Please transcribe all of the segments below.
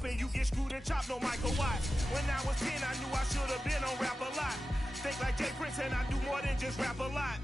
up and you get screwed and chopped, no Michael Watt. When I was 10, I knew I should have been on rap a lot. Think like Jay Prince and I do more than just rap a lot.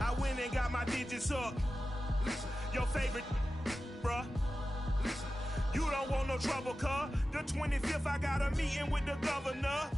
I went and got my digits up. Your favorite, bruh. You don't want no trouble, cuz. The 25th, I got a meeting with the governor.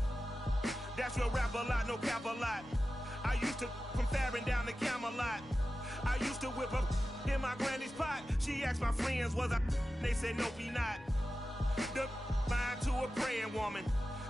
That's real rap a lot, no cap a lot. I used to from Farron down to Camelot. I used to whip up in my granny's pot. She asked my friends, was I? They said, nope, he not. The mind to a praying woman.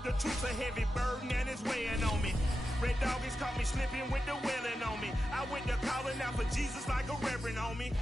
The truth's a heavy burden and it's weighing on me. Red doggies caught me slipping with the wailing on me. I went to calling out for Jesus like a reverend on me.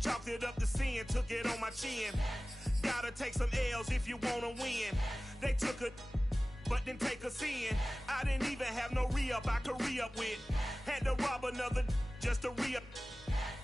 Chalked it up to sin, took it on my chin. Gotta take some L's if you wanna win. They took a but didn't take a sin. I didn't even have no re-up I could re-up with. Had to rob another just to re-up.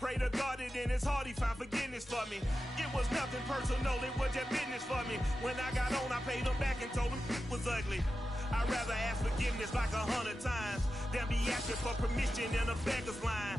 Pray to God that in his heart he found forgiveness for me. It was nothing personal, it was just business for me. When I got on, I paid him back and told him it was ugly. I'd rather ask forgiveness like 100 times than be asking for permission in a beggar's line.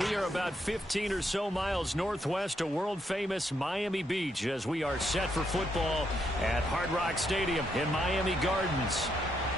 We are about 15 or so miles northwest of world-famous Miami Beach as we are set for football at Hard Rock Stadium in Miami Gardens.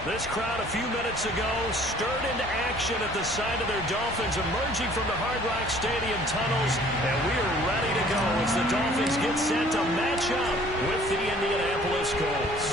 This crowd a few minutes ago stirred into action at the sight of their Dolphins emerging from the Hard Rock Stadium tunnels, and we are ready to go as the Dolphins get set to match up with the Indianapolis Colts.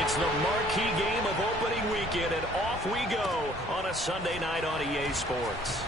It's the marquee game of opening weekend, and off we go on a Sunday night on EA Sports.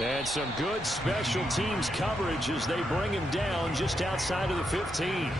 And some good special teams coverage as they bring him down just outside of the 15.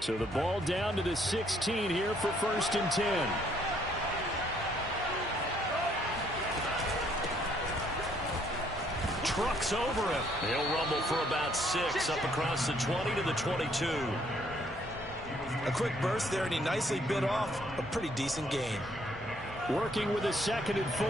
So the ball down to the 16 here for 1st and 10. Trucks over him. He'll rumble for about 6 up across the 20 to the 22. A quick burst there, and he nicely bit off a pretty decent gain. Working with a 2nd and 4.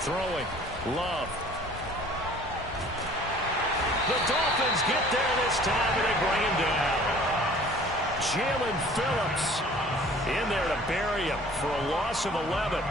Throwing. Love. The Dolphins get there this time, and they bring him down. Jalen Phillips in there to bury him for a loss of 11.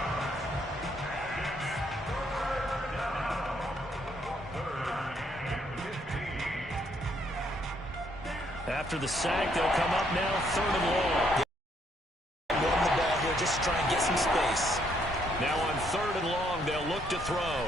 After the sack, they'll come up now 3rd and long. Run the ball here just to try and get some space. Now on 3rd and long, they'll look to throw.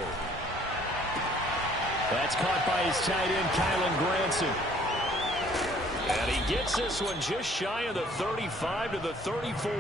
That's caught by his tight end, Kylan Granson. And he gets this one just shy of the 35 to the 34.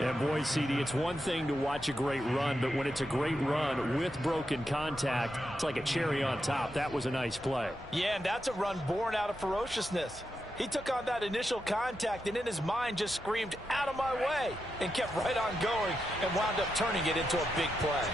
And boy, CD, it's one thing to watch a great run, but when it's a great run with broken contact, it's like a cherry on top. That was a nice play. Yeah, and that's a run born out of ferociousness. He took on that initial contact and in his mind just screamed, "Out of my way," and kept right on going and wound up turning it into a big play.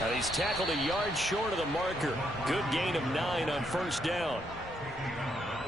Now he's tackled a yard short of the marker. Good gain of 9 on 1st down.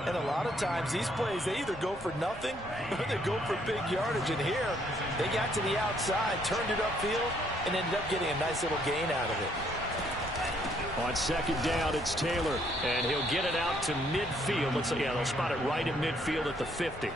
And a lot of times these plays, they either go for nothing or they go for big yardage. And here, they got to the outside, turned it upfield, and ended up getting a nice little gain out of it. On 2nd down, it's Taylor, and he'll get it out to midfield. Yeah, they'll spot it right at midfield at the 50.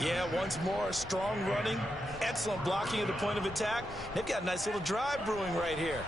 Yeah, once more, strong running, excellent blocking at the point of attack. They've got a nice little drive brewing right here.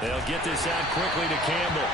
They'll get this out quickly to Campbell.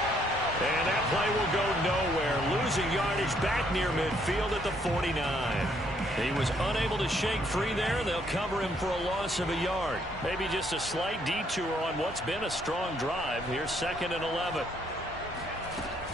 And that play will go nowhere. Losing yardage back near midfield at the 49. He was unable to shake free there. They'll cover him for a loss of a yard. Maybe just a slight detour on what's been a strong drive. Here's 2nd and 11.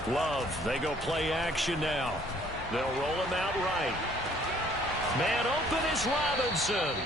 Love, they go play action now. They'll roll him out right. Man open is Robinson.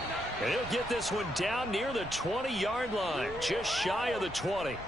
And he'll get this one down near the 20-yard line, just shy of the 20.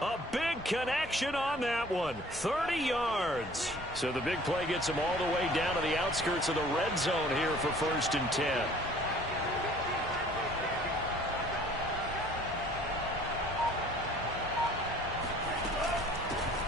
A big connection on that one, 30 yards. So the big play gets him all the way down to the outskirts of the red zone here for 1st and 10.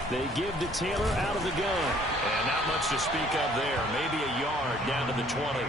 They give to Taylor out of the gun. And not much to speak of there. Maybe a yard down to the 20.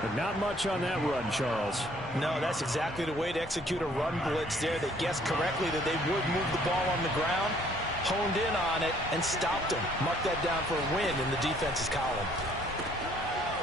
But not much on that run, Charles. No, that's exactly the way to execute a run blitz there. They guessed correctly that they would move the ball on the ground, honed in on it, and stopped them. Mark that down for a win in the defense's column.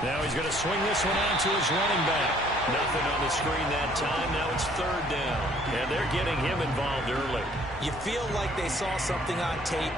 Now he's going to swing this one out to his running back. Nothing on the screen that time. Now it's third down. And they're getting him involved early. You feel like they saw something on tape,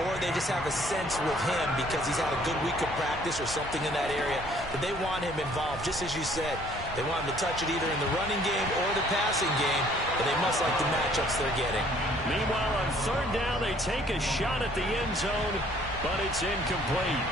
or they just have a sense with him because he's had a good week of practice or something in that area that they want him involved. Just as you said, they want him to touch it either in the running game or the passing game, but they must like the matchups they're getting. Meanwhile, on third down, they take a shot at the end zone, but it's incomplete.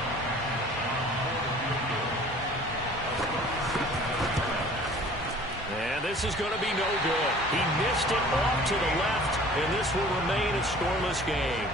And this is going to be no good. He missed it off to the left, and this will remain a scoreless game.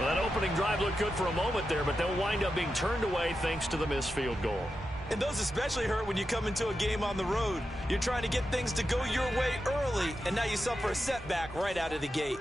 Well, that opening drive looked good for a moment there, but they'll wind up being turned away thanks to the missed field goal. And those especially hurt when you come into a game on the road. You're trying to get things to go your way early, and now you suffer a setback right out of the gate.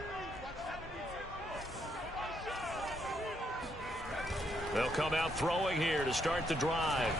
They'll come out throwing here to start the drive.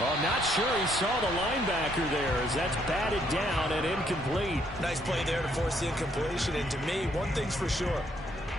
Well, I'm not sure he saw the linebacker there as that's batted down and incomplete. Nice play there to force the incompletion. And to me, one thing's for sure.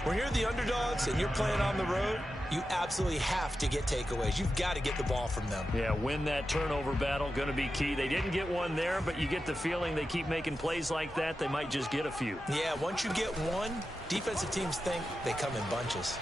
When you're the underdogs and you're playing on the road, you absolutely have to get takeaways. You've got to get the ball from them. Yeah, win that turnover battle, going to be key. They didn't get one there, but you get the feeling they keep making plays like that, they might just get a few. Yeah, once you get one, defensive teams think they come in bunches.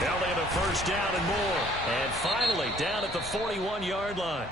Elliott a first down and more. And finally, down at the 41-yard line.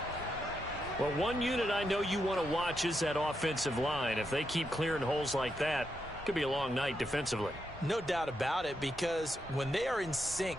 Well, one unit I know you want to watch is that offensive line. If they keep clearing holes like that, it could be a long night defensively. No doubt about it, because when they are in sync,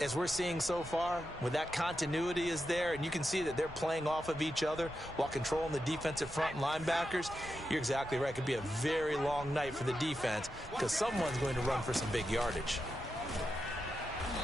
as we're seeing so far, when that continuity is there, and you can see that they're playing off of each other while controlling the defensive front and linebackers, you're exactly right. It could be a very long night for the defense because someone's going to run for some big yardage.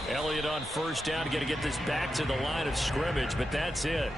Elliott on first down, going to get this back to the line of scrimmage, but that's it.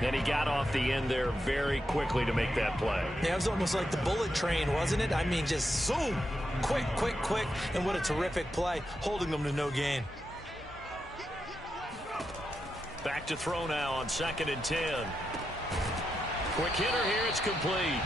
And he got off the end there very quickly to make that play. Yeah, it was almost like the bullet train, wasn't it? I mean, just zoom, quick, quick, quick, and what a terrific play, holding them to no gain. Back to throw now on 2nd and 10. Quick hitter here, it's complete.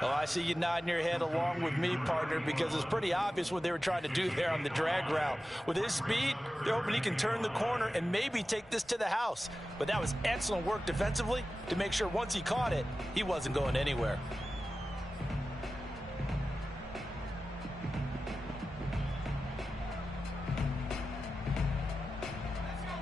Oh, I see you nodding your head along with me, partner, because it's pretty obvious what they were trying to do there on the drag route. With his speed, they're hoping he can turn the corner and maybe take this to the house. But that was excellent work defensively to make sure once he caught it, he wasn't going anywhere.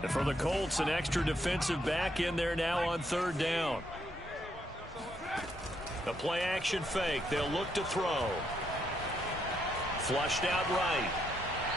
And for the Colts, an extra defensive back in there now on third down. A play-action fake. They'll look to throw. Flushed out right.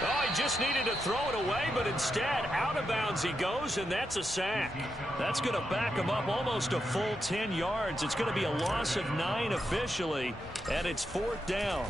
Oh, he just needed to throw it away, but instead, out of bounds he goes, and that's a sack. That's going to back him up almost a full 10 yards. It's going to be a loss of 9 officially, and it's 4th down.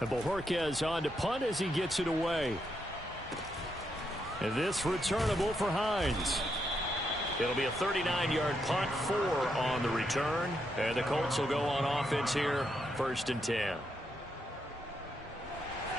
And Bojorquez on to punt as he gets it away. And this returnable for Hines. It'll be a 39-yard punt, 4 on the return. And the Colts will go on offense here, 1st and 10.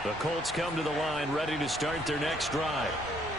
The Colts come to the line ready to start their next drive.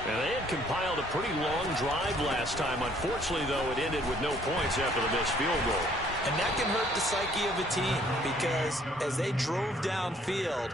And they had compiled a pretty long drive last time. Unfortunately, though, it ended with no points after the missed field goal. And that can hurt the psyche of a team because as they drove downfield,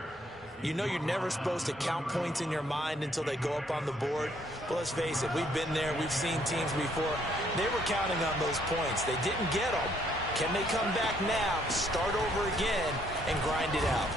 you know you're never supposed to count points in your mind until they go up on the board. But let's face it, we've been there. We've seen teams before. They were counting on those points. They didn't get them. Can they come back now, start over again, and grind it out?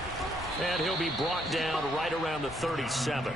And he'll be brought down right around the 37.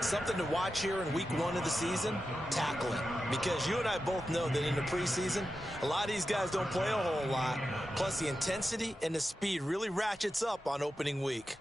Something to watch here in week 1 of the season, tackling. Because you and I both know that in the preseason, a lot of these guys don't play a whole lot. Plus the intensity and the speed really ratchets up on opening week.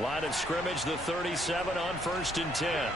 Line of scrimmage, the 37 on 1st and 10.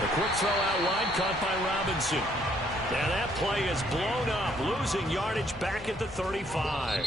The quick throw out wide, caught by Robinson. And that play is blown up, losing yardage back at the 35.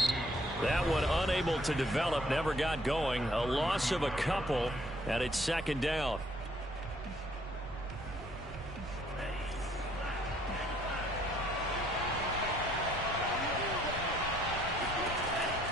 That one unable to develop, never got going. A loss of a couple, And it's second down.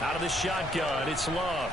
Out of the shotgun, it's Love.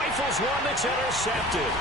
Rifles one that's intercepted.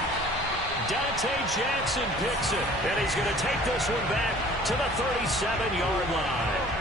Dante Jackson picks it, and he's going to take this one back to the 37-yard line.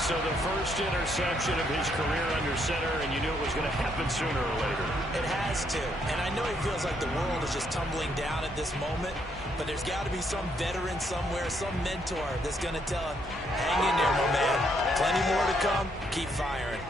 So the first interception of his career under center, and you knew it was going to happen sooner or later. It has to, and I know he feels like the world is just tumbling down at this moment, but there's got to be some veteran somewhere, some mentor that's going to tell him, hang in there, my man. Plenty more to come. Keep firing.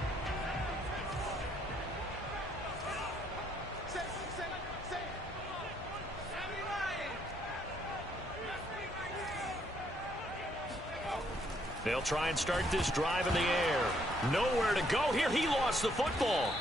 They'll try and start this drive in the air. Nowhere to go here. He lost the football.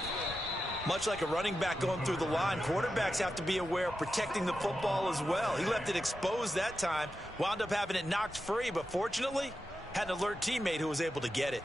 Much like a running back going through the line, quarterbacks have to be aware of protecting the football as well. He left it exposed that time, wound up having it knocked free, but fortunately, had an alert teammate who was able to get it.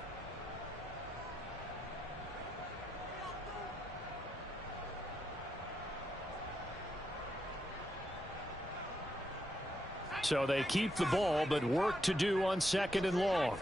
So they keep the ball, but work to do on second and long.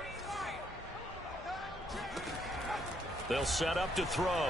They'll set up to throw.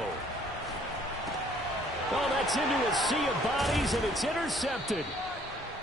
Oh, that's into a sea of bodies, and it's intercepted.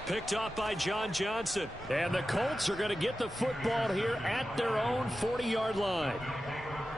Picked off by John Johnson. And the Colts are going to get the football here at their own 40-yard line.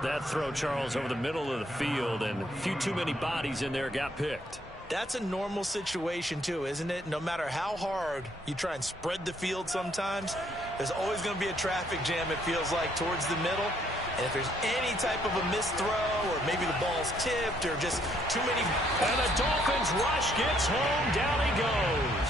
That throw, Charles, over the middle of the field, and a few too many bodies in there got picked. That's a normal situation, too, isn't it? No matter how hard you try and spread the field sometimes, there's always going to be a traffic jam, it feels like, towards the middle. And if there's any type of a missed throw or maybe the ball's tipped or just too many. And the Dolphins rush gets home. Down he goes.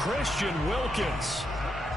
Christian Wilkins,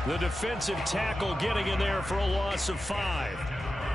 the defensive tackle, getting in there for a loss of 5.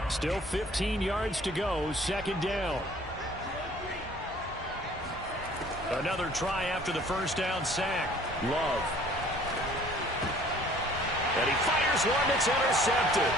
Still 15 yards to go. Second down. Another try after the first down sack. Love. And he fires one that's intercepted.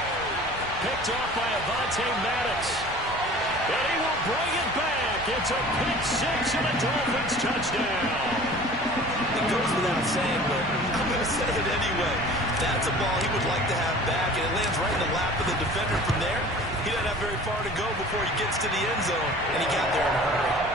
Picked off by Avonte Maddox. And he will bring it back. It's a pick six and a Dolphins touchdown. It goes without saying, but I'm going to say it anyway. That's a ball he would like to have back, and it lands right in the lap of the defender from there. He doesn't have very far to go before he gets to the end zone, and he got there in a hurry.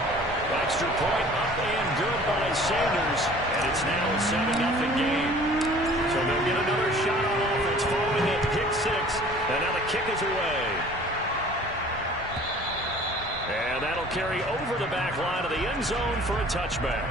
Extra point up and good by Sanders, and it's now a 7-0 game. So they'll get another shot on offense following that pick six, and now the kick is away. And that'll carry over the back line of the end zone for a touchback.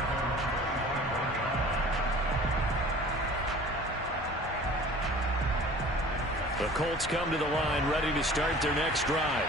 The Colts come to the line ready to start their next drive.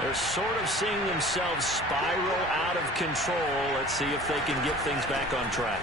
They're sort of seeing themselves spiral out of control. Let's see if they can get things back on track.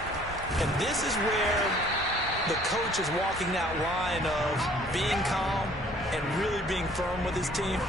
And this is where the coach is walking that line of being calm and really being firm with his team.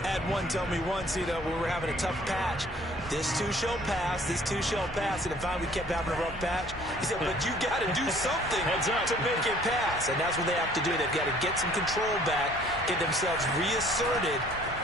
Had one tell me once, when we were having a tough patch, this too shall pass, this too shall pass, and if finally we kept having a rough patch, he said, but you got to do something to make it pass. And that's what they have to do. They've got to get some control back, get themselves reasserted,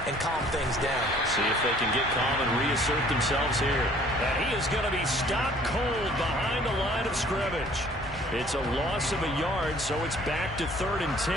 and calm things down. See if they can get calm and reassert themselves here. And he is going to be stopped cold behind the line of scrimmage. It's a loss of a yard, so it's back to 3rd and 10.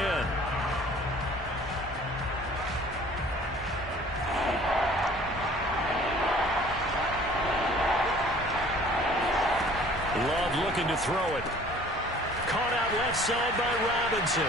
Love looking to throw it. Caught out left side by Robinson.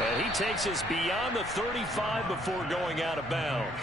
And he takes us beyond the 35 before going out of bounds.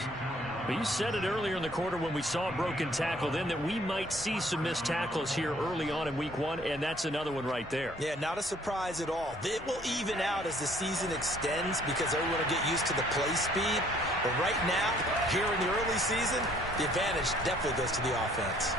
But you said it earlier in the quarter when we saw a broken tackle then that we might see some missed tackles here early on in week 1, and that's another one right there. Yeah, not a surprise at all. It will even out as the season extends because everyone will get used to the play speed. But right now, here in the early season, the advantage definitely goes to the offense.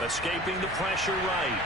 Escaping the pressure right.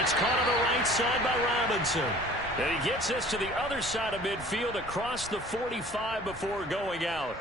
It's caught on the right side by Robinson. And he gets us to the other side of midfield across the 45 before going out.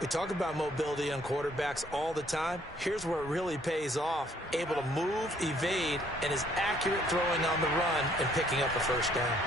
We talk about mobility on quarterbacks all the time. Here's where it really pays off. Able to move, evade, and is accurate throwing on the run and picking up a first down.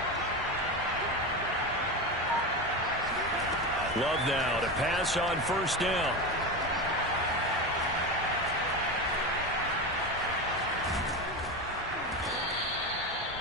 Love now to pass on first down.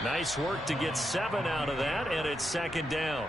Nice work to get 7 out of that, and it's second down.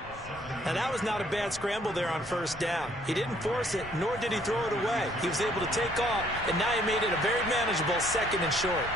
Now, that was not a bad scramble there on first down. He didn't force it, nor did he throw it away. He was able to take off, and now he made it a very manageable second and short.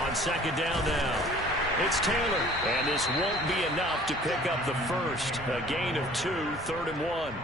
On second down now, it's Taylor, and this won't be enough to pick up the first. A gain of 2, 3rd and 1.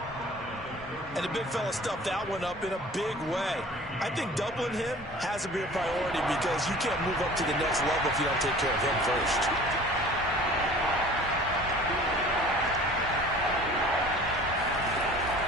And the big fella stuffed that one up in a big way. I think doubling him has to be a priority because you can't move up to the next level if you don't take care of him first.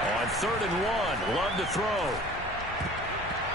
On 3rd and 1, Love to throw.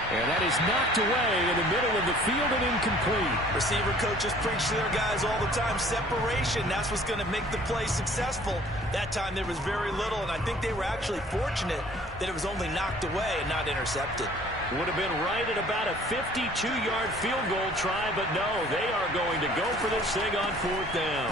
And that is knocked away in the middle of the field and incomplete. Receiver coaches preach to their guys all the time. Separation, that's what's going to make the play successful. That time there was very little, and I think they were actually fortunate that it was only knocked away and not intercepted. Would have been right at about a 52-yard field goal try, but no, they are going to go for this thing on 4th down.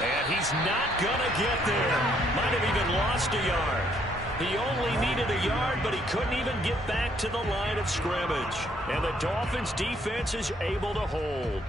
And he's not going to get there. Might have even lost a yard. He only needed a yard, but he couldn't even get back to the line of scrimmage. And the Dolphins' defense is able to hold.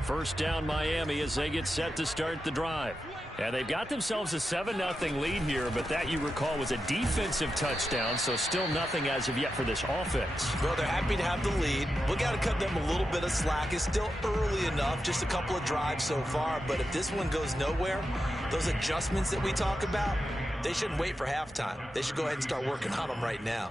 First down Miami as they get set to start the drive. And they've got themselves a 7-0 lead here, but that, you recall, was a defensive touchdown, so still nothing as of yet for this offense. Well, they're happy to have the lead. We got to cut them a little bit of slack. It's still early enough, just a couple of drives so far, but if this one goes nowhere, those adjustments that we talk about, they shouldn't wait for halftime. They should go ahead and start working on them right now.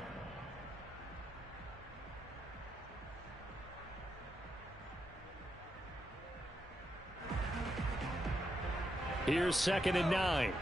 Here's 2nd and 9.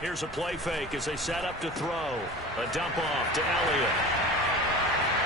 Here's a play fake as they set up to throw. A dump off to Elliott.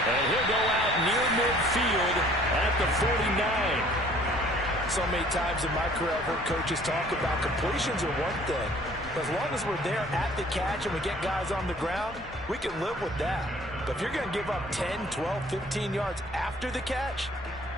And he'll go out near midfield at the 49. So many times in my career I've heard coaches talk about completions are one thing. But as long as we're there at the catch and we get guys on the ground, we can live with that. But if you're going to give up 10, 12, 15 yards after the catch,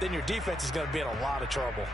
then your defense is going to be in a lot of trouble.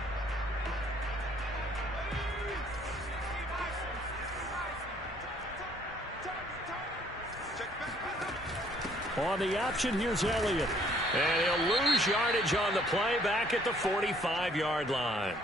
On the option, here's Elliott. And he'll lose yardage on the play back at the 45-yard line.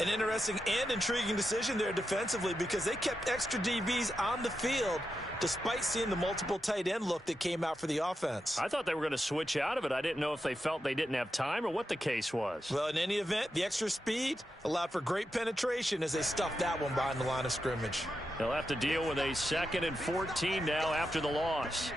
An interesting and intriguing decision there defensively because they kept extra DBs on the field despite seeing the multiple tight end look that came out for the offense. I thought they were going to switch out of it. I didn't know if they felt they didn't have time or what the case was. Well, in any event, the extra speed allowed for great penetration as they stuffed that one behind the line of scrimmage. They'll have to deal with a 2nd and 14 now after the loss.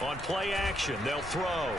On play action, they'll throw.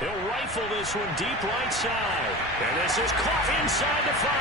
He'll rifle this one deep right side. And this is caught inside the 5.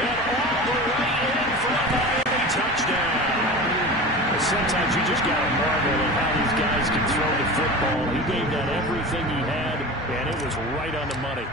And all the way in for a Miami touchdown. Sometimes you just got to marvel at how these guys can throw the football. He gave that everything he had, and it was right on the money.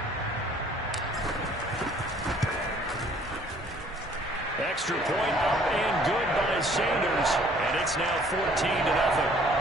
Extra point up and good by Sanders. And it's now 14-0.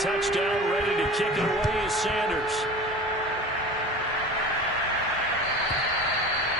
Touchdown, ready to kick it away is Sanders.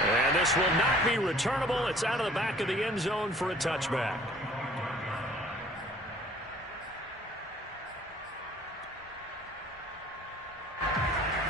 And this will not be returnable. It's out of the back of the end zone for a touchback.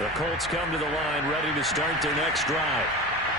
The Colts come to the line, ready to start their next drive.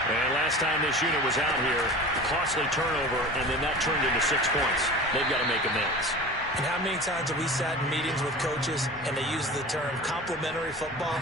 And last time this unit was out here, costly turnover, and then that turned into 6 points. They've got to make amends. And how many times have we sat in meetings with coaches and they use the term complementary football?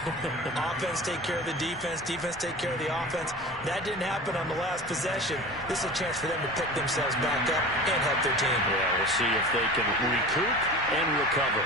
Offense take care of the defense, defense take care of the offense. That didn't happen on the last possession. This is a chance for them to pick themselves back up and help their team. Yeah, we'll see if they can recoup and recover.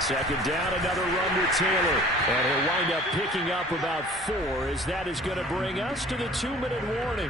Second down, another run with Taylor. And he'll wind up picking up about 4 as that is going to bring us to the 2-minute warning.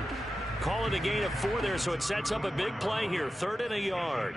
Call it a gain of 4 there, so it sets up a big play here. 3rd and a yard.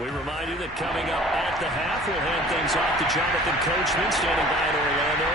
We remind you that coming up at the half, we'll hand things off to Jonathan Coachman, standing by in Orlando.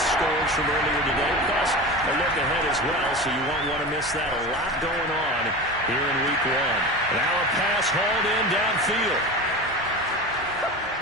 scores from earlier today, plus a look ahead as well, so you won't want to miss that. A lot going on here in Week 1. Now a pass hauled in downfield.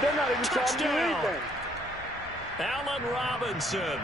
They're not even trying to do anything. Allen Robinson,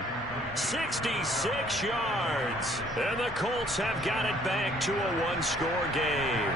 66 yards. And the Colts have got it back to a one-score game.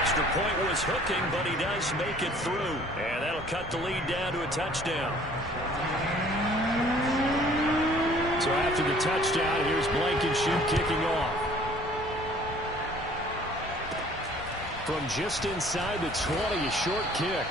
Extra point was hooking, but he does make it through. And that'll cut the lead down to a touchdown. So after the touchdown, here's Blankenship kicking off. From just inside the 20, a short kick.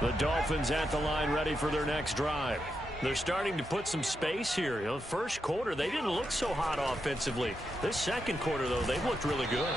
The Dolphins at the line ready for their next drive. They're starting to put some space here. The first quarter, they didn't look so hot offensively. This second quarter, though, they've looked really good.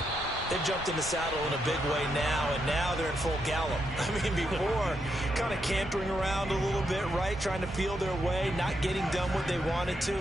They've jumped in the saddle in a big way now, and now they're in full gallop. I mean, before, kind of cantering around a little bit, right, trying to feel their way, not getting done what they wanted to.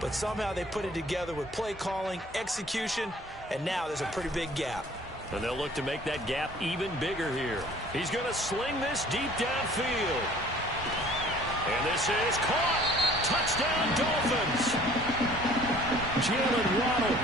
But somehow they put it together with play calling, execution, and now there's a pretty big gap. And they'll look to make that gap even bigger here. He's going to sling this deep downfield. And this is caught. Touchdown, Dolphins. Jalen Waddle,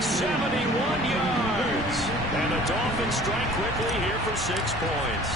71 yards. And the Dolphins strike quickly here for 6 points.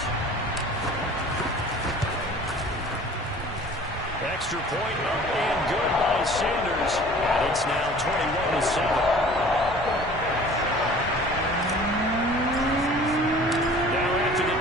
Extra point up and good by Sanders. And it's now 21-7.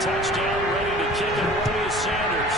Touchdown, ready to kick it away is Sanders.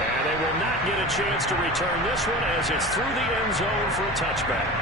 And they will not get a chance to return this one as it's through the end zone for a touchback.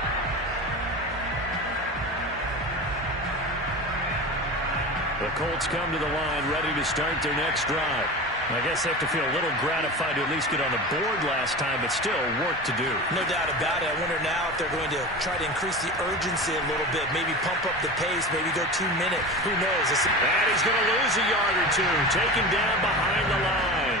The Colts come to the line ready to start their next drive. I guess they have to feel a little gratified to at least get on the board last time, but still work to do. No doubt about it. I wonder now if they're going to try to increase the urgency a little bit, maybe pump up the pace, maybe go 2 minute. Who knows? And he's going to lose a yard or two, taken down behind the line.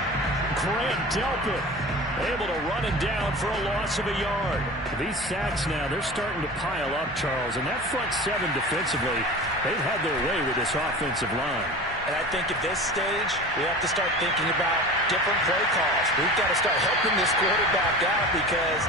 Grant Delpit able to run it down for a loss of a yard. These sacks now, they're starting to pile up, Charles, and that front seven defensively, they've had their way with this offensive line. And I think at this stage, we have to start thinking about different play calls. We've got to start helping this quarterback out because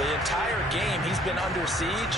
the entire game he's been under siege.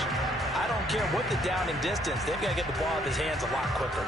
I don't care what the down and distance. They've got to get the ball out of his hands a lot quicker.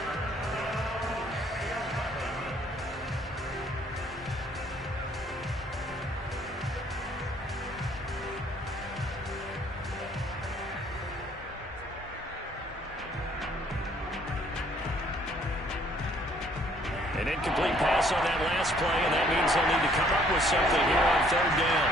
An incomplete pass on that last play, and that means they'll need to come up with something here on third down.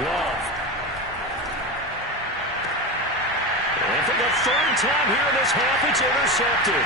Love. And for the third time here in this half, it's intercepted.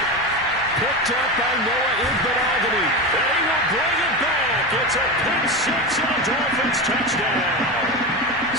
Picked up by Noah Igbinoghene. And he will bring it back. It's a pick six and a Dolphins touchdown.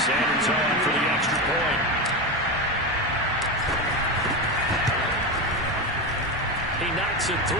Sanders on for the extra point. He knocks it through.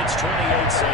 It's 28-7.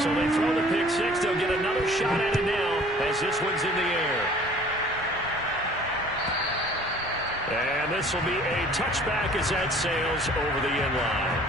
So they throw the pick six. They'll get another shot at it now as this one's in the air. And this will be a touchback as that sails over the end line.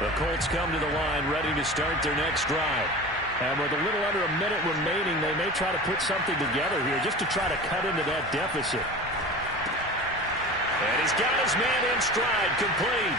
The Colts come to the line ready to start their next drive. And with a little under a minute remaining, they may try to put something together here just to try to cut into that deficit. And he's got his man in stride, complete.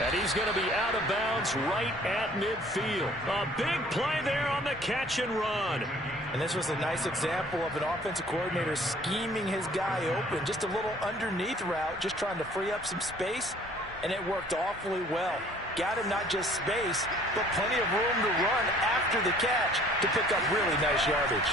And he's going to be out of bounds right at midfield. A big play there on the catch and run. And this was a nice example of an offensive coordinator scheming his guy open. Just a little underneath route, just trying to free up some space. and it worked awfully well. Got him not just space, but plenty of room to run after the catch to pick up really nice yardage.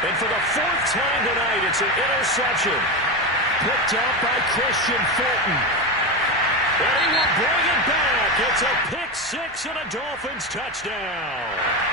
And for the fourth time tonight, it's an interception. Picked up by Christian Fulton. And he will bring it back. It's a pick six and a Dolphins touchdown.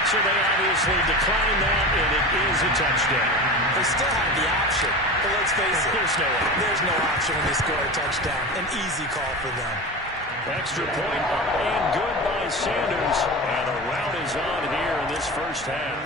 So they obviously declined that, and it is a touchdown. They still have the option, but let's face it. There's no option when they score a touchdown. An easy call for them. Extra point up and good by Sanders. And the route is on here in this first half.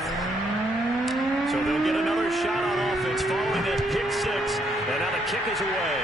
So they'll get another shot on offense following that pick six. And now the kick is away.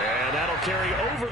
And that'll carry over.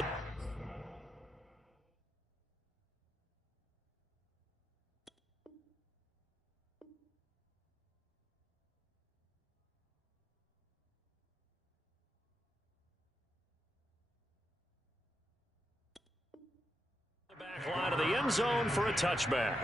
The back line of the end zone for a touchback.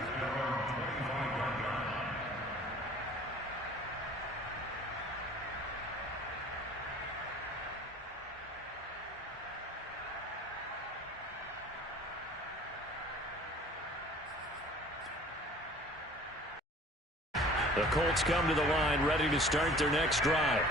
The Colts come to the line ready to start their next drive.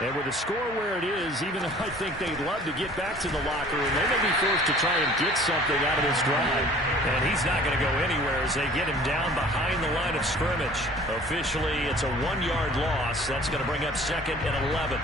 And with the score where it is, even though I think they'd love to get back to the locker room, they may be forced to try and get something out of this drive. And he's not going to go anywhere as they get him down behind the line of scrimmage. Officially, it's a 1-yard loss. That's going to bring up 2nd and 11.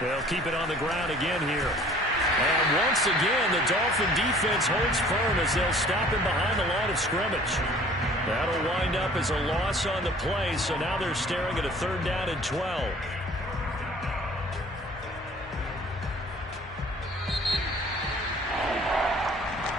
They'll keep it on the ground again here. And once again, the Dolphin defense holds firm as they'll stop him behind the line of scrimmage. That'll wind up as a loss on the play, so now they're staring at a 3rd down and 12.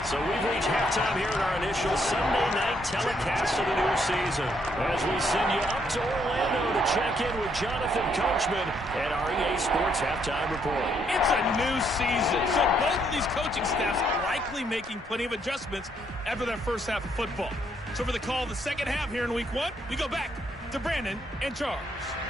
So we've reached halftime here in our initial Sunday night telecast of the new season. As we send you up to Orlando to check in with Jonathan Coachman and our EA Sports Halftime Report. It's a new season, so both of these coaching staffs are likely making plenty of adjustments after their first half of football. So for the call of the second half here in Week 1, we go back to Brandon and Charles.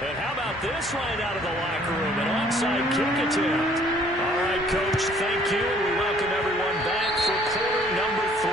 And how about this right out of the locker room? An onside kick attempt. All right, Coach, thank you, and we welcome everyone back for quarter number 3.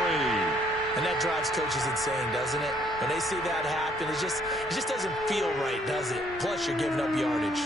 And that drives coaches insane, doesn't it? When they see that happen, it just doesn't feel right, does it? Plus, you're giving up yardage.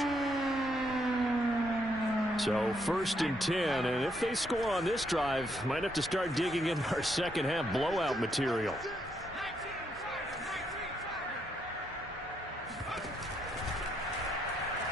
So 1st and 10, and if they score on this drive, might have to start digging in our second half blowout material.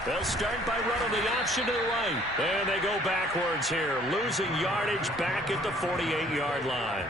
They'll start by running the option to the right. And they go backwards here, losing yardage back at the 48-yard line.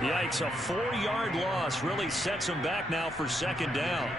Yikes, a 4-yard loss really sets them back now for 2nd down.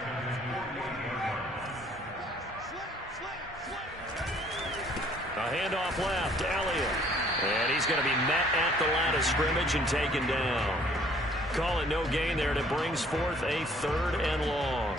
A handoff left, Elliott. And he's going to be met at the line of scrimmage and taken down. Call it no gain there, and it brings forth a 3rd and long.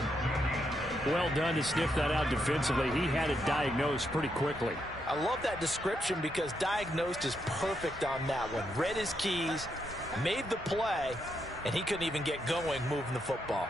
Well done to sniff that out defensively. He had it diagnosed pretty quickly. I love that description because diagnosed is perfect on that one. Read his keys, made the play, and he couldn't even get going moving the football.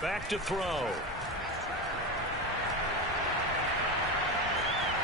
Back to throw.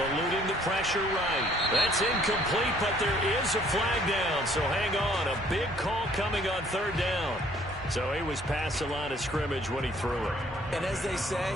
Eluding the pressure right. That's incomplete, but there is a flag down, so hang on. A big call coming on 3rd down. So he was past the line of scrimmage when he threw it. And as they say,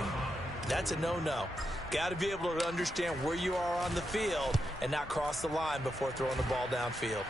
that's a no-no. Got to be able to understand where you are on the field and not cross the line before throwing the ball downfield.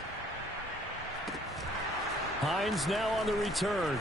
Hines now on the return.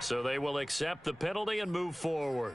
So they will accept the penalty and move forward.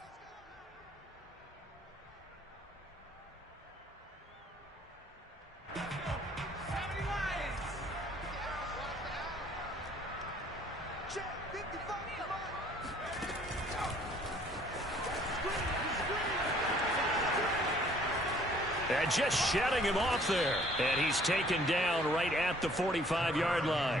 And just shutting him off there. And he's taken down right at the 45-yard line.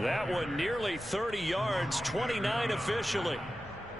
That one nearly 30 yards, 29 officially.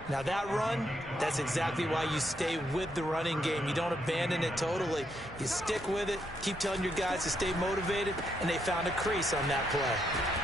Now that run, that's exactly why you stay with the running game. You don't abandon it totally. You stick with it, keep telling your guys to stay motivated, and they found a crease on that play.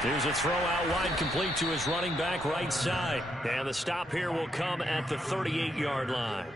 Here's a throw out wide, complete to his running back right side. And the stop here will come at the 38-yard line.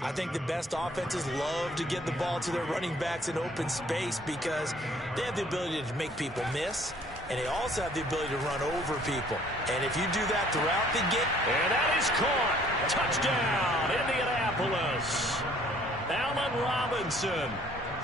I think the best offenses love to get the ball to their running backs in open space because they have the ability to make people miss, and they also have the ability to run over people. And if you do that throughout the game... And that is caught. Touchdown, Indianapolis. Allen Robinson.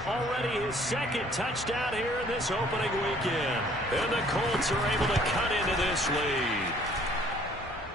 Already his second touchdown here in this opening weekend. And the Colts are able to cut into this lead.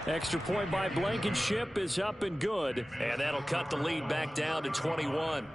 Extra point by Blankenship is up and good. And that'll cut the lead back down to 21.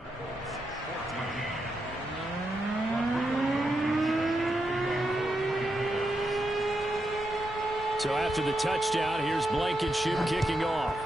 So after the touchdown, here's Blankenship kicking off.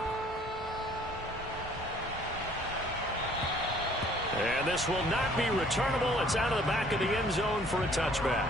And this will not be returnable. It's out of the back of the end zone for a touchback.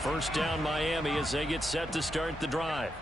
First down Miami as they get set to start the drive.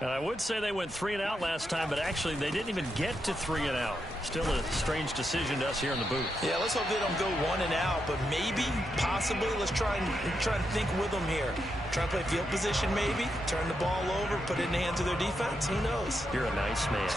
And I would say they went 3 and out last time, but actually they didn't even get to 3 and out. Still a strange decision to us here in the booth. Yeah, let's hope they don't go 1 and out, but maybe, possibly, let's try and think with them here. Try and play field position maybe, turn the ball over, put it in the hands of their defense. Who knows? You're a nice man.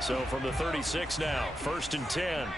So from the 36 now, 1st and 10.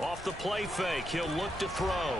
Off the play fake, he'll look to throw.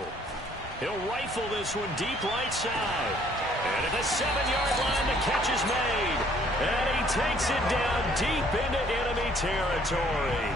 He'll rifle this one deep right side. And at the 7-yard line, the catch is made. And he takes it down deep into enemy territory.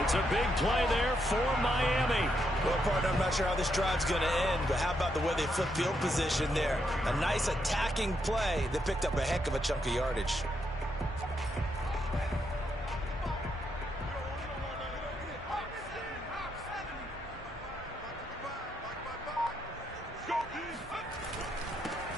It's a big play there for Miami. Well, partner, I'm not sure how this drive's going to end, but how about the way they flip field position there? A nice attacking play that picked up a heck of a chunk of yardage.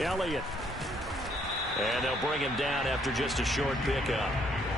Elliott. And they'll bring him down after just a short pickup.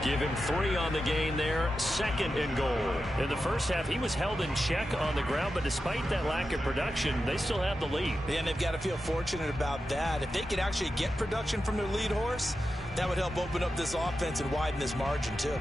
Give him 3 on the gain there. 2nd and goal. In the first half, he was held in check on the ground, but despite that lack of production, they still have the lead. Yeah, and they've got to feel fortunate about that. If they could actually get production from their lead horse, that would help open up this offense and widen this margin, too.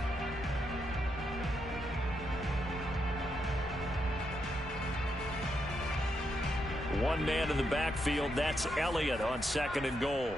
One man in the backfield. That's Elliott on 2nd and goal.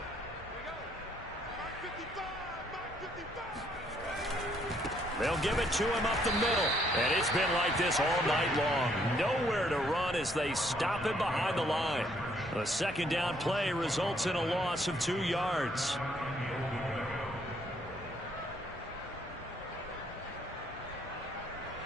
They'll give it to him up the middle. And it's been like this all night long. Nowhere to run as they stop him behind the line. The 2nd down play results in a loss of 2 yards.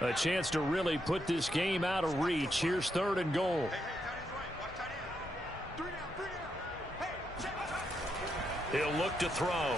A chance to really put this game out of reach. Here's 3rd and goal. He'll look to throw.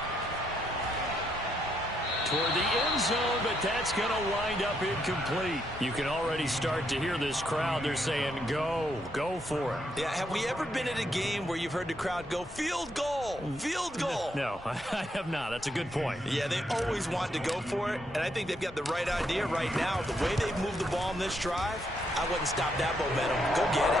Toward the end zone, but that's going to wind up incomplete. You can already start to hear this crowd. They're saying, go for it. Yeah, have we ever been at a game where you've heard the crowd go, field goal, field goal? No, I have not. That's a good point. Yeah, they always want to go for it, and I think they've got the right idea right now. The way they've moved the ball in this drive, I wouldn't stop that momentum. Go get it.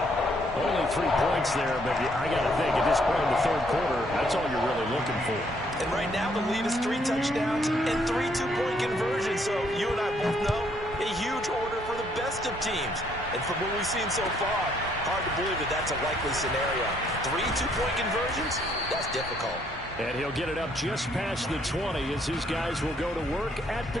Only 3 points there, but I got to think at this point in the 3rd quarter, that's all you're really looking for. And right now, the lead is 3 touchdowns and 3 two-point conversions. So you and I both know a huge order for the best of teams. And from what we've seen so far, hard to believe that that's a likely scenario. 3 two-point conversions? That's difficult. And he'll get it up just past the 20 as his guys will go to work at the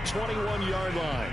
21-yard line.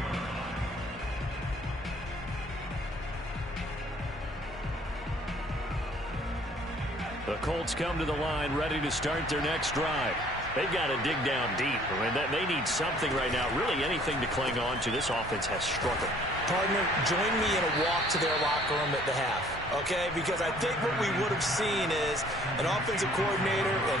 The Colts come to the line ready to start their next drive. They've got to dig down deep. I mean, they need something right now, really anything to cling on to. This offense has struggled. Partner, join me in a walk to their locker room at the half, okay? Because I think what we would have seen is an offensive coordinator and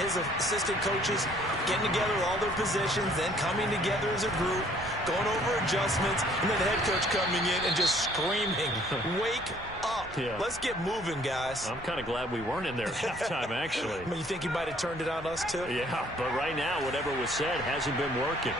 his assistant coaches getting together all their positions, then coming together as a group, going over adjustments, and then the head coach coming in and just screaming, wake up. Yeah. Let's get moving, guys. I'm kind of glad we weren't in there at halftime, actually. I mean, you think he might have turned it on us, too? Yeah, but right now, whatever was said hasn't been working.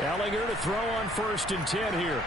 Ellinger to throw on 1st and 10 here.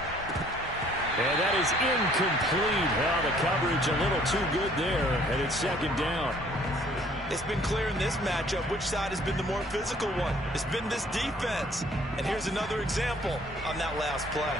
And that is incomplete. Well, the coverage a little too good there, and it's 2nd down. It's been clear in this matchup which side has been the more physical one. It's been this defense. And here's another example on that last play.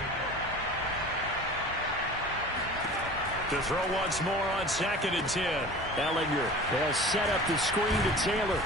To throw once more on 2nd and 10. Ellinger, they'll set up the screen to Taylor.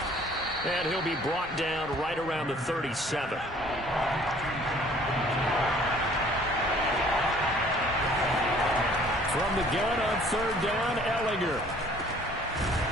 And he'll be brought down right around the 37. From the gun on 3rd down, Ellinger.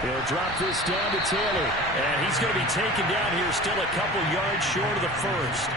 He'll drop this down to Taylor. And he's going to be taken down here still a couple yards short of the 1st.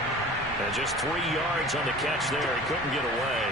And just 3 yards on the catch there. He couldn't get away.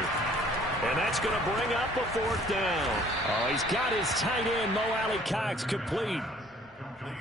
And that's going to bring up a 4th down. Oh, he's got his tight end, Mo Alley-Cox, complete.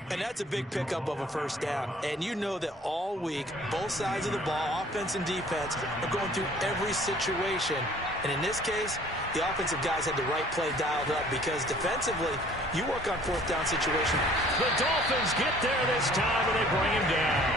And that's a big pickup of a 1st down. And you know that all week, both sides of the ball, offense and defense, are going through every situation. And in this case, the offensive guys had the right play dialed up because defensively, you work on 4th down situations. The Dolphins get there this time, and they bring him down.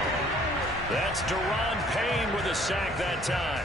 That's Deron Payne with a sack that time.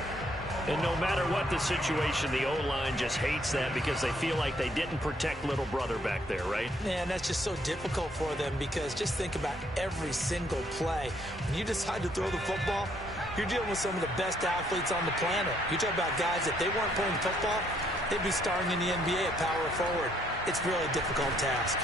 And no matter what the situation, the O-line just hates that because they feel like they didn't protect little brother back there, right? Man, that's just so difficult for them because just think about every single play. When you decide to throw the football, you're dealing with some of the best athletes on the planet. You talk about guys that they weren't playing football, they'd be starring in the NBA at power forward. It's really a difficult task.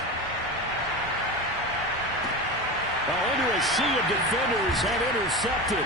Into a sea of defenders and intercepted.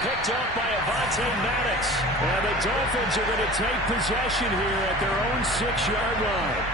Picked up by Avonte Maddox. And the Dolphins are going to take possession here at their own 6-yard line.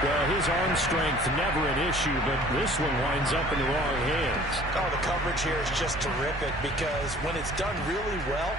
Well, his arm strength never an issue, but this one winds up in the wrong hands. Oh, the coverage here is just terrific because when it's done really well,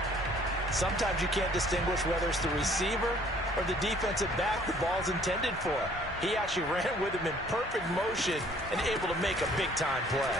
sometimes you can't distinguish whether it's the receiver or the defensive back the ball's intended for. He actually ran with him in perfect motion and able to make a big-time play.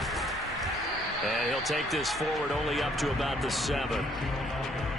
And he'll take this forward only up to about the 7.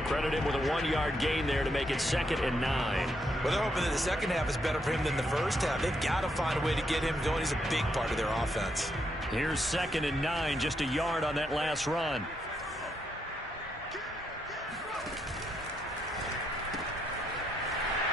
Credit him with a 1-yard gain there to make it 2nd and 9. Well, they're hoping that the second half is better for him than the first half. They've got to find a way to get him going. He's a big part of their offense. Here's 2nd and 9, just a yard on that last run.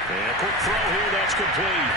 And a quick throw here, that's complete.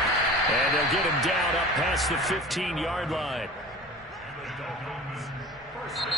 And they'll get him down up past the 15-yard line.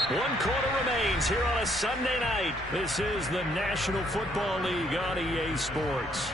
1 quarter remains here on a Sunday night. This is the National Football League on EA Sports.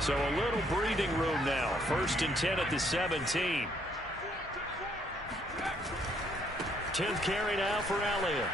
So a little breathing room now. 1st and 10 at the 17. 10th carry now for Elliott.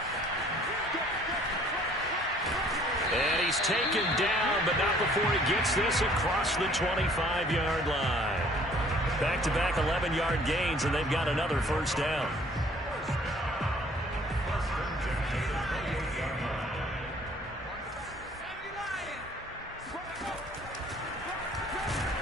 And he's taken down, but not before he gets this across the 25-yard line. Back-to-back 11-yard gains, and they've got another 1st down.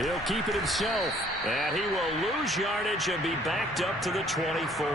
He'll keep it himself. And he will lose yardage and be backed up to the 24.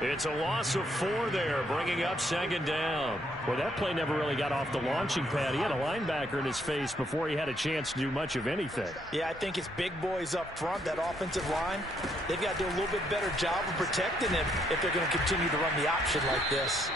It's a loss of 4 there, bringing up 2nd down. Well, that play never really got off the launching pad. He had a linebacker in his face before he had a chance to do much of anything. Yeah, I think it's big boys up front, that offensive line. They've got to do a little bit better job of protecting him if they're going to continue to run the option like this.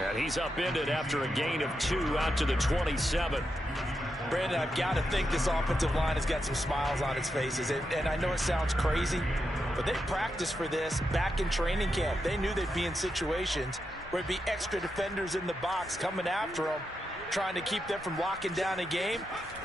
And he's upended after a gain of 2 out to the 27. Brandon, I've got to think this offensive line has got some smiles on its faces. And I know it sounds crazy, but they practiced for this back in training camp. They knew they'd be in situations where there'd be extra defenders in the box coming after them, trying to keep them from locking down a game.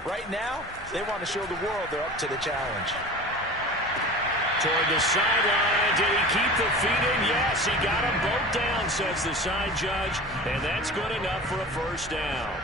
Right now, they want to show the world they're up to the challenge. Toward the sideline. Did he keep the feet in? Yes, he got them both down, says the side judge. And that's good enough for a 1st down.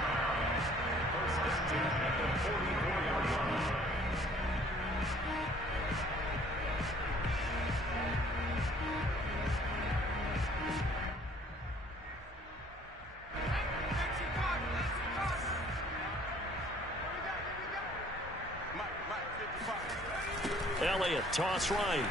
Elliott, toss right.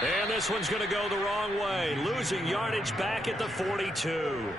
And this one's going to go the wrong way. Losing yardage back at the 42.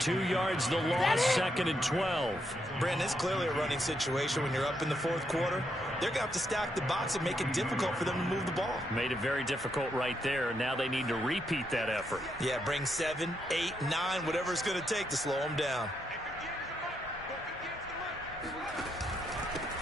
2 yards the loss, 2nd and 12. Brandon, it's clearly a running situation when you're up in the 4th quarter. They're going to have to stack the box and make it difficult for them to move the ball. Made it very difficult right there. Now they need to repeat that effort. Yeah, bring 7, 8, 9, whatever it's going to take to slow them down.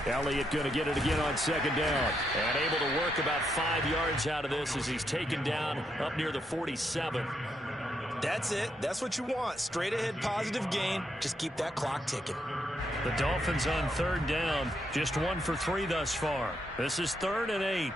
Elliott going to get it again on 2nd down. And able to work about 5 yards out of this as he's taken down up near the 47. That's it. That's what you want. Straight ahead positive gain. Just keep that clock ticking. The Dolphins on 3rd down. Just 1 for 3 thus far. This is 3rd and 8.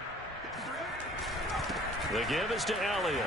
The give is to Elliott.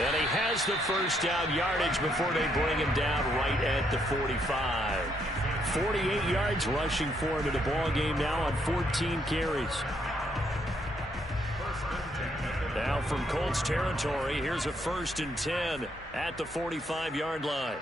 And he has the first down yardage before they bring him down right at the 45. 48 yards rushing for him in the ball game now on 14 carries. Now from Colts territory, here's a 1st and 10 at the 45-yard line.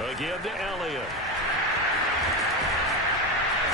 A give to Elliott.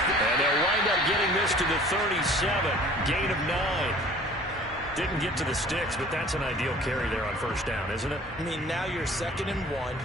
And they'll wind up getting this to the 37. Gain of 9. Didn't get to the sticks, but that's an ideal carry there on 1st down, isn't it? I mean, now you're 2nd and 1.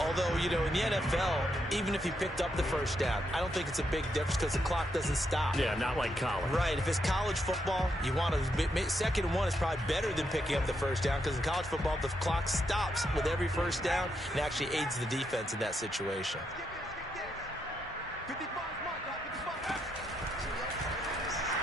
Although, you know, in the NFL, even if you picked up the 1st down, I don't think it's a big difference because the clock doesn't stop. Yeah, not like college. Right. If it's college football, you want to 2nd and 1 is probably better than picking up the 1st down because in college football, the clock stops with every 1st down and actually aids the defense in that situation.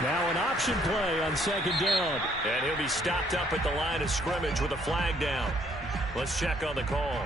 Now an option play on 2nd down. And he'll be stopped up at the line of scrimmage with a flag down. Let's check on the call.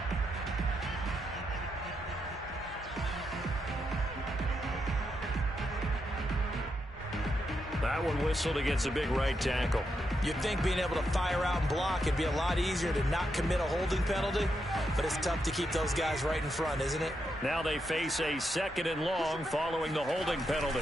That one whistled against a big right tackle. You'd think being able to fire out and block it'd be a lot easier to not commit a holding penalty, but it's tough to keep those guys right in front, isn't it? Now they face a 2nd and long following the holding penalty.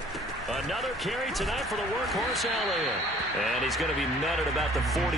Another carry tonight for the workhorse Elliott. And he's going to be met at about the 43.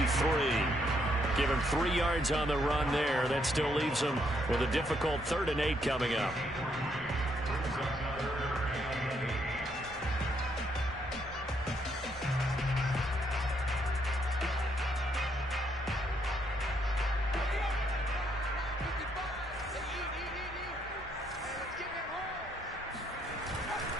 Give him 3 yards on the run there. That still leaves him with a difficult 3rd and 8 coming up.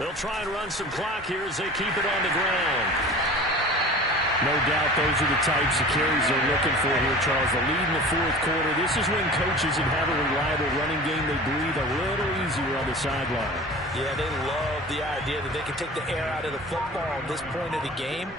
They'll try and run some clock here as they keep it on the ground. No doubt those are the types of carries they're looking for here, Charles. The lead in the 4th quarter. This is when coaches that have a reliable running game, they breathe a little easier on the sideline. Yeah, they love the idea that they can take the air out of the football at this point of the game.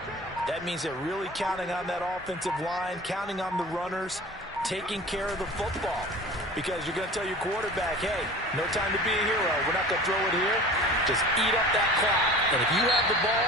That means they're really counting on that offensive line, counting on the runners, taking care of the football. Because you're going to tell your quarterback, hey, no time to be a hero. We're not going to throw it here. Just eat up that clock. And if you have the ball,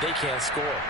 they can't score.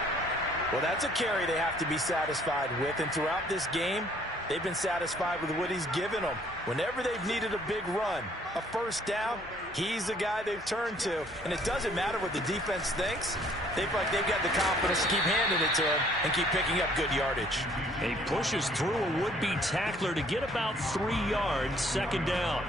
Well, that's a carry they have to be satisfied with. And throughout this game, they've been satisfied with what he's given them. Whenever they've needed a big run, a 1st down, he's the guy they've turned to. And it doesn't matter what the defense thinks. They feel like they've got the confidence to keep handing it to him and keep picking up good yardage. He pushes through a would-be tackler to get about 3 yards, 2nd down.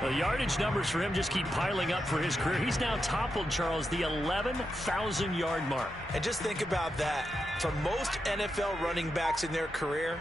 The yardage numbers for him just keep piling up for his career. He's now toppled, Charles, the 11,000-yard mark. And just think about that. For most NFL running backs in their career,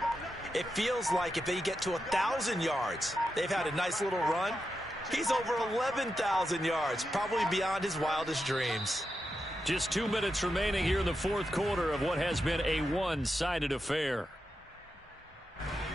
it feels like if they get to 1,000 yards, they've had a nice little run. He's over 11,000 yards, probably beyond his wildest dreams. Just 2 minutes remaining here in the 4th quarter of what has been a one-sided affair.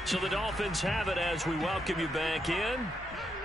So the Dolphins have it as we welcome you back in.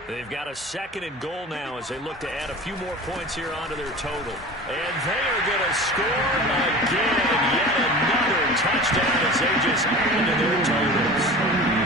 They've got a 2nd and goal now as they look to add a few more points here onto their total. And they are going to score again. Yet another touchdown as they just add to their totals.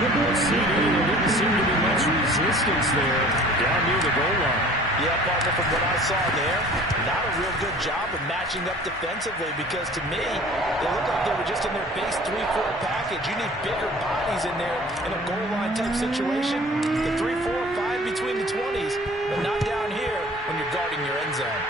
Well, CD, there didn't seem to be much resistance there down near the goal line. Yeah, partner, from what I saw there, not a real good job of matching up defensively because to me, they looked like they were just in their base 3-4 package. You need bigger bodies in there in a goal line type situation. The 3-4, fine between the 20s, but not down here when you're guarding your end zone.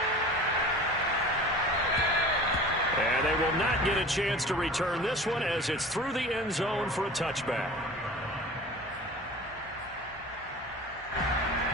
And they will not get a chance to return this one as it's through the end zone for a touchback.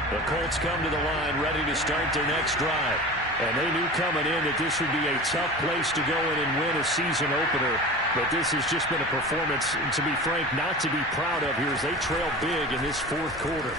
The Colts come to the line ready to start their next drive. And they knew coming in that this would be a tough place to go in and win a season opener. But this has just been a performance, to be frank, not to be proud of here as they trail big in this fourth quarter.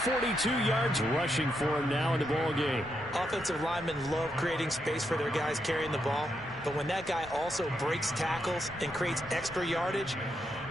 42 yards rushing for him now in the ball game. Offensive linemen love creating space for their guys carrying the ball. But when that guy also breaks tackles and creates extra yardage,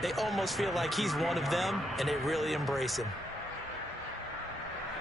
they almost feel like he's one of them, and they really embrace him.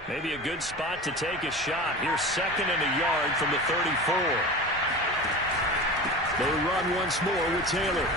Maybe a good spot to take a shot. Here's 2nd and a yard from the 34. They run once more with Taylor.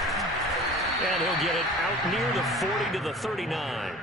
And he'll get it out near the 40 to the 39.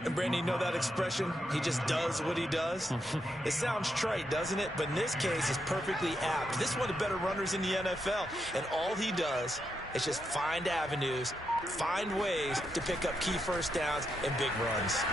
And Brandon, you know that expression? He just does what he does. It sounds trite, doesn't it? But in this case, it's perfectly apt. This is one of the better runners in the NFL. And all he does is just find avenues, find ways to pick up key first downs and big runs.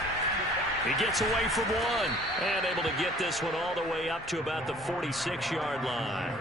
He gets away from one and able to get this one all the way up to about the 46-yard line.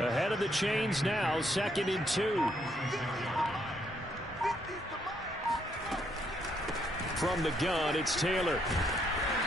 Ahead of the chains now, 2nd and 2. From the gun, it's Taylor.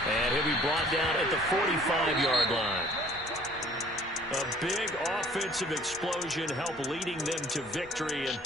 And he'll be brought down at the 45-yard line. A big offensive explosion helped leading them to victory. And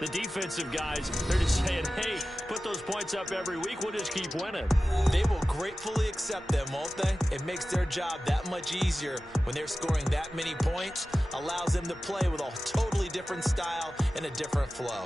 the defensive guys, they're just saying, hey, put those points up every week. We'll just keep winning. They will gratefully accept them, won't they? It makes their job that much easier when they're scoring that many points. Allows them to play with a totally different style and a different flow.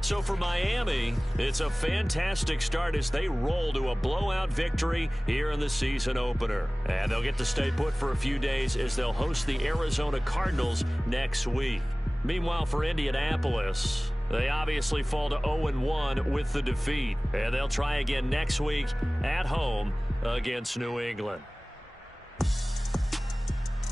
So for Miami, it's a fantastic start as they roll to a blowout victory here in the season opener. And they'll get to stay put for a few days as they'll host the Arizona Cardinals next week. Meanwhile, for Indianapolis, they obviously fall to 0-1 with the defeat. And they'll try again next week at home against New England.